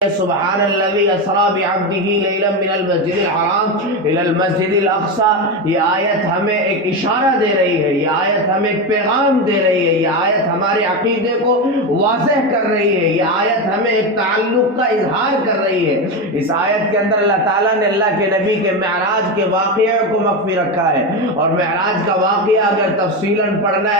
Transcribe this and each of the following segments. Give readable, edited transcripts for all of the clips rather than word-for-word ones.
سبحان الذی اسری بعبدہ لیلا من المسجد الحرام الی المسجد الاقصی. یہ آیت ہمیں ایک اشارہ دے رہی ہے، یہ آیت ہمیں ایک پیغام دے رہی ہے، یہ آیت ہمارے عقیدے کو واضح کر رہی ہے، یہ آیت ہمیں ایک تعلق کا اظہار کر رہی ہے. اس آیت کے اندر اللہ تعالیٰ نے اللہ کے نبی کے معراج کے واقعے کو مخفی رکھا ہے، اور معراج کا واقعہ اگر تفصیلاً پڑھنا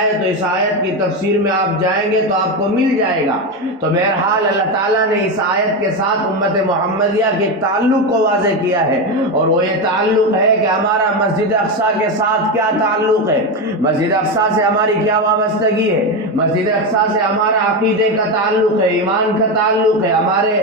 ہے تو اس آیت کی تفسیر میں آپ جائیں گے تو آپ کو مل جائے گا. تو بہرحال اللہ تعالیٰ نے اس آیت کے ساتھ امت محمدیہ کے تعلق کو واضح کیا ہے، اور وہ یہ تعلق ہے کہ ہمارا مسجد اقصیٰ کے ساتھ کیا تعلق ہے، مسجد اقصیٰ سے ہماری کیا وابستگی ہے. مسجد اقصیٰ سے ہمارا عقیدے کا تعلق ہے، ایمان کا تعلق ہے، ہمارے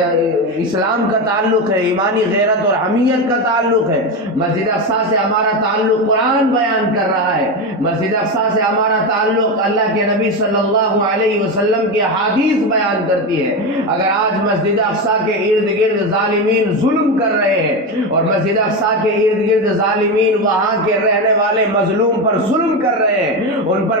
اسلام کا تعلق ہے، ایمانی غیرت اور حمیت کا تعلق ہے. مسجد اقصیٰ سے ہمارا تعلق قرآن بیان کر رہا ہے، مسجد اقصیٰ سے ہمارا تعلق اللہ کے نبی صلی اللہ علیہ وسلم کی حدیث بیان کرتی ہے. اگر آج مسجد اقصیٰ کے ارد گرد ظالمین ظلم کر رہے ہیں، اور مسجد اقصیٰ کے ارد گرد ظالمین وہاں کے رہنے والے مظلوم پر ظلم کر رہے ہیں، ان پر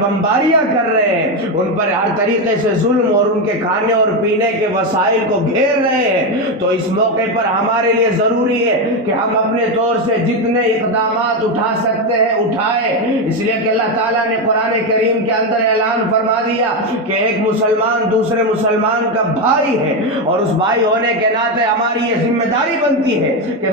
بمباریاں کر رہے ہیں، ان پر ہر طریقے سے ظلم اور ان کے کھانے اور پینے کے وسائل کو گھیر رہے ہیں، تو اس موقع پر ہمارے لیے ضروری ہے کہ ہم اپنے طور سے جتنے اقدامات اٹھا سکتے ہیں اٹھائیں. اس لیے کہ اللہ تعالیٰ نے قرآن کریم کے اندر اعلان فرما دیا کہ ایک مسلمان دوسرے مسلمان کا بھائی ہے، اور اس بھائی ہونے کے ناطے ہماری یہ ذمہ داری بنتی ہے کہ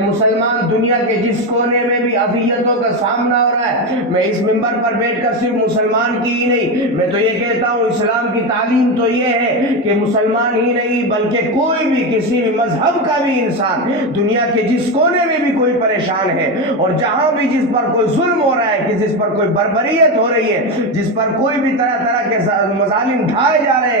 مسلمان دنیا کے جس کونے میں بھی اذیتوں کا سامنا ہو رہا ہے، میں اس منبر پر بیٹھ کر صرف مسلمان کی ہی نہیں، میں تو یہ کہتا ہوں اسلام کی تعلیم تو یہ ہے کہ مسلمان ہی نہیں بلکہ کوئی بھی کسی بھی مذہب کا بھی انسان دنیا کے جس کونے میں بھی کوئی پریشان ہے، اور جہاں بھی جس پر کوئی ظلم ہو رہا ہے، کہ جس پر کوئی بربریت ہو رہی ہے، جس پر کوئی بھی طرح طرح کے مظالم ڈھائے جا رہے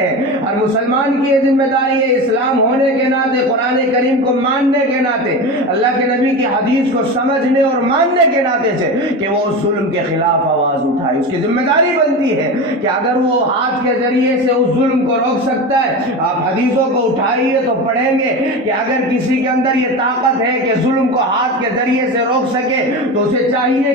ہیں، ہر مسلمان کی یہ ذمہ داری ہے اسلام ہونے کے ناطے، قرآن کریم کو ماننے کے ناطے، اللہ کے نبی کی حدیث کو سمجھنے اور ماننے کے ناطے سے کہ وہ اس ظلم کے خلاف آواز اٹھائے. اس کی ذمہ داری بنتی ہے کہ اگر وہ ہاتھ کے ذریعے سے اس ظلم کو روک سکتا ہے، آپ حدیثوں کو اٹھائیے تو پڑھیں گے کہ اگر کسی کے اندر یہ طاقت ہے کہ ظلم کو ہاتھ کے ذریعے سے روک سکے تو اسے چاہیے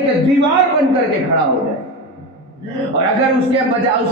کہ دیوار بن کر کے کھڑا ہو جائے، اور اگر اس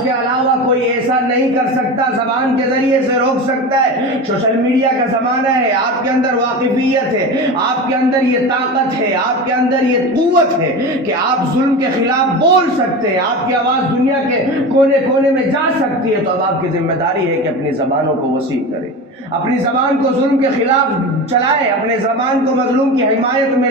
کے علاوہ کوئی ایسا نہیں کر سکتا، زبان کے ذریعے سے روک سکتا ہے. سوشل میڈیا کا زمانہ ہے، آپ کے اندر واقفیت ہے، آپ کے اندر یہ طاقت ہے، آپ کے اندر یہ قوت ہے کہ آپ ظلم کے خلاف بول سکتے ہیں، آپ کی آواز دنیا کے کونے کونے میں جا سکتی ہے. تو اب آپ کی ذمہ داری ہے کہ اپنی زبانوں کو وسیع کریں، اپنی زبان کو ظلم کے خلاف چلائے، اپنے زبان کو مظلوم کی حمایت میں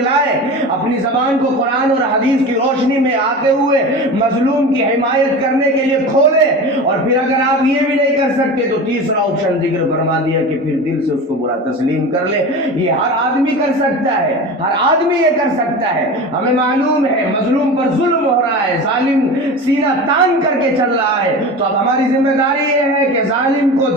لائے، اپنی زبان کو قرآن اور حدیث کی روشنی میں آتے ہوئے مظلوم کی حمایت کرنے کے لیے کھولے. اور پھر اگر آپ یہ بھی نہیں کر سکتے تو تیسرا آپشن ذکر فرما دیا کہ پھر دل سے اس کو برا تسلیم کر لے. یہ ہر آدمی کر سکتا ہے، ہر آدمی یہ کر سکتا ہے. ہمیں معلوم ہے مظلوم پر ظلم ہو رہا ہے، ظالم سینہ تان کر کے چل رہا ہے، تو اب ہماری ذمہ داری یہ ہے کہ ظالم کو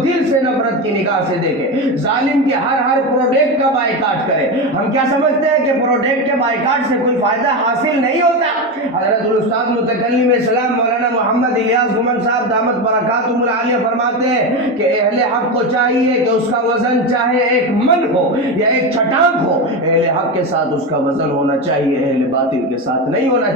دل سے نفرت کی نگاہ سے دیکھے، ظالم کے ہر پروڈکٹ کا بائیکاٹ کرے. ہم کیا سمجھتے ہیں کہ پروڈکٹ کے بائیکاٹ سے کوئی فائدہ حاصل نہیں ہوتا؟ حضرت الاستاذ متکلم اسلام مولانا محمد الیاس گمن صاحب دامت برکاتہم العالیہ فرماتے ہیں کہ اہل حق کو چاہیے کہ اس کا وزن چاہے ایک من ہو یا ایک چھٹانک ہو، اہل حق کے ساتھ اس کا وزن ہونا چاہیے، اہل باطل کے ساتھ نہیں ہونا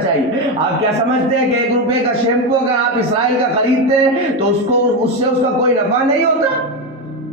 چاہیے. آپ کیا سمجھتے ہیں کہ 1 روپے کا شیمپو اگر آپ اسرائیل کا خریدتے ہیں تو اس سے اس کا کوئی نفع نہیں ہوتا؟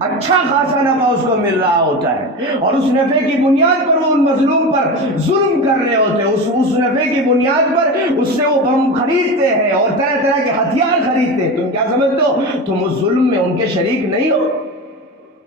اچھا خاصا نفع اس کو مل رہا ہوتا ہے، اور اس نفع کی بنیاد پر وہ ان مظلوم پر ظلم کر رہے ہوتے ہیں، اس نفع کی بنیاد پر اس سے وہ بم خریدتے ہیں اور طرح طرح کے ہتھیار خریدتے ہیں. تم کیا سمجھتے ہو تم اس ظلم میں ان کے شریک نہیں ہو؟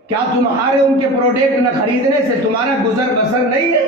کیا تمہارے ان کے پروڈکٹ نہ خریدنے سے تمہارا گزر بسر نہیں ہے؟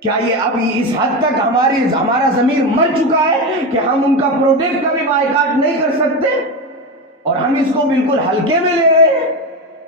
کیا یہ اب اس حد تک ہمارا ضمیر مر چکا ہے کہ ہم ان کا پروڈکٹ کا بھی بائیکاٹ نہیں کر سکتے، اور ہم اس کو بالکل ہلکے میں لے رہے ہیں؟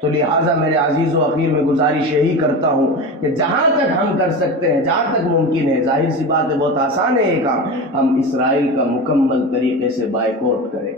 تو لہٰذا میرے عزیز و اخیر میں گزارش یہی کرتا ہوں کہ جہاں تک ہم کر سکتے ہیں، جہاں تک ممکن ہے، ظاہر سی بات ہے بہت آسان ہے یہ کام، ہم اسرائیل کا مکمل طریقے سے بائیکاٹ کریں،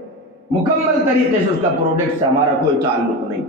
مکمل طریقے سے. اس کا پروڈکٹ سے ہمارا کوئی تعلق نہیں،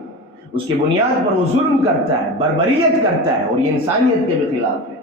اس کی بنیاد پر وہ ظلم کرتا ہے، بربریت کرتا ہے، اور یہ انسانیت کے بھی خلاف ہے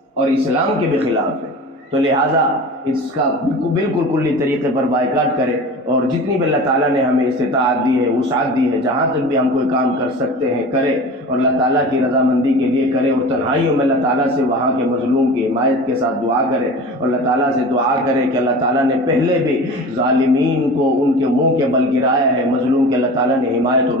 اور اسلام کے بھی خلاف ہے. تو لہٰذا اس کا بالکل کلی طریقے پر بائیکاٹ کرے. اور جتنی بھی اللہ تعالیٰ نے ہمیں استطاعت دی ہے، وسعت دی ہے، جہاں تک بھی ہم کوئی کام کر سکتے ہیں کرے، اور اللہ تعالیٰ کی رضامندی کے لیے کرے، اور تنہائیوں میں اللہ تعالیٰ سے وہاں کے مظلوم کی حمایت کے ساتھ دعا کرے، اور اللہ تعالیٰ سے دعا کرے کہ اللہ تعالیٰ نے پہلے بھی ظالمین کو ان کے منہ کے بل گرایا ہے، مظلوم کے اللہ تعالیٰ نے حمایت اور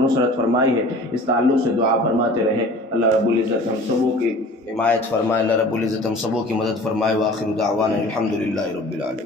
نصرت فرمائی ہے، اس تعلق سے دعا فرماتے رہے۔ اللہ رب العزت ہم سبوں کی حمایت فرمائے، اللہ رب العزت ہم سبوں کی مدد فرمائے۔ وآخر دعوانا الحمدللہ رب العالمین۔